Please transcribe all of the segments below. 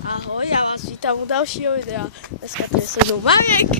Ahoj, já vás vítám u dalšího videa. Dneska tady se mnou Marek,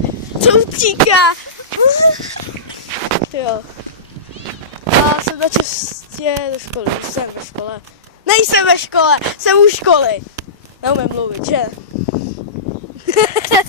co utíká. Jo. A jsem na cestě do školy, už jsem ve škole. Nejsem ve škole, jsem u školy. Neumím mluvit, že?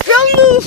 Promluv.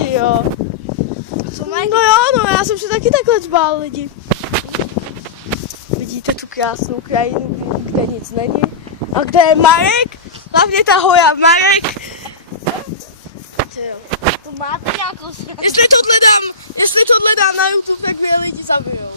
Jo. No jo, no já jsem se taky takhle zbál lidi. Vidíte tu krásnou krajinu, kde nic není. A kde je Marek? Hlavně ta hoja Marek. To máte nějakou stranu? Jestli tohle dám na YouTube, tak mě lidi zabijou.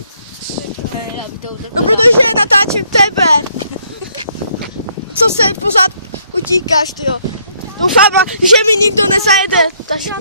Ne, já bych to No protože natáčím tebe. Co se pořád utíkáš, tyjo. Doufám, že mi nikdo nezajede. Takže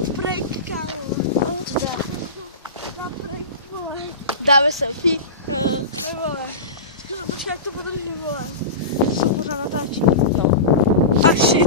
dáme selfie. Vole. Počkej, jak to podrží, vole. Co pořád natáčí. No. A shit.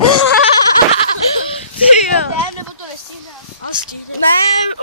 Tyjo. Nebo to nestíhne? A stihne. Ne,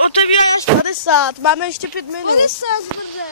otevírají až 50. Máme ještě 5 minut. 50, zbrde.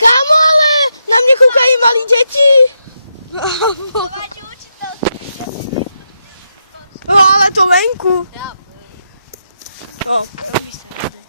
Kámo, ale na mě koukají malí děti. No, ale to venku. No,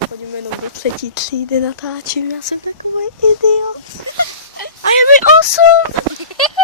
chodím jenom do 3. třídy, natáčím, já jsem takový idiot. A je mi 8.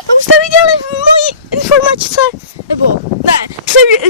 To už jste viděli v mojí informačce. Nebo, ne,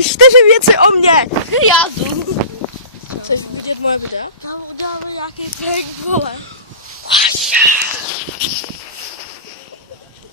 4 věci o mě. Já jdu. Chceš vidět moje videa? Tam uděláme nějaký prank, vole. What?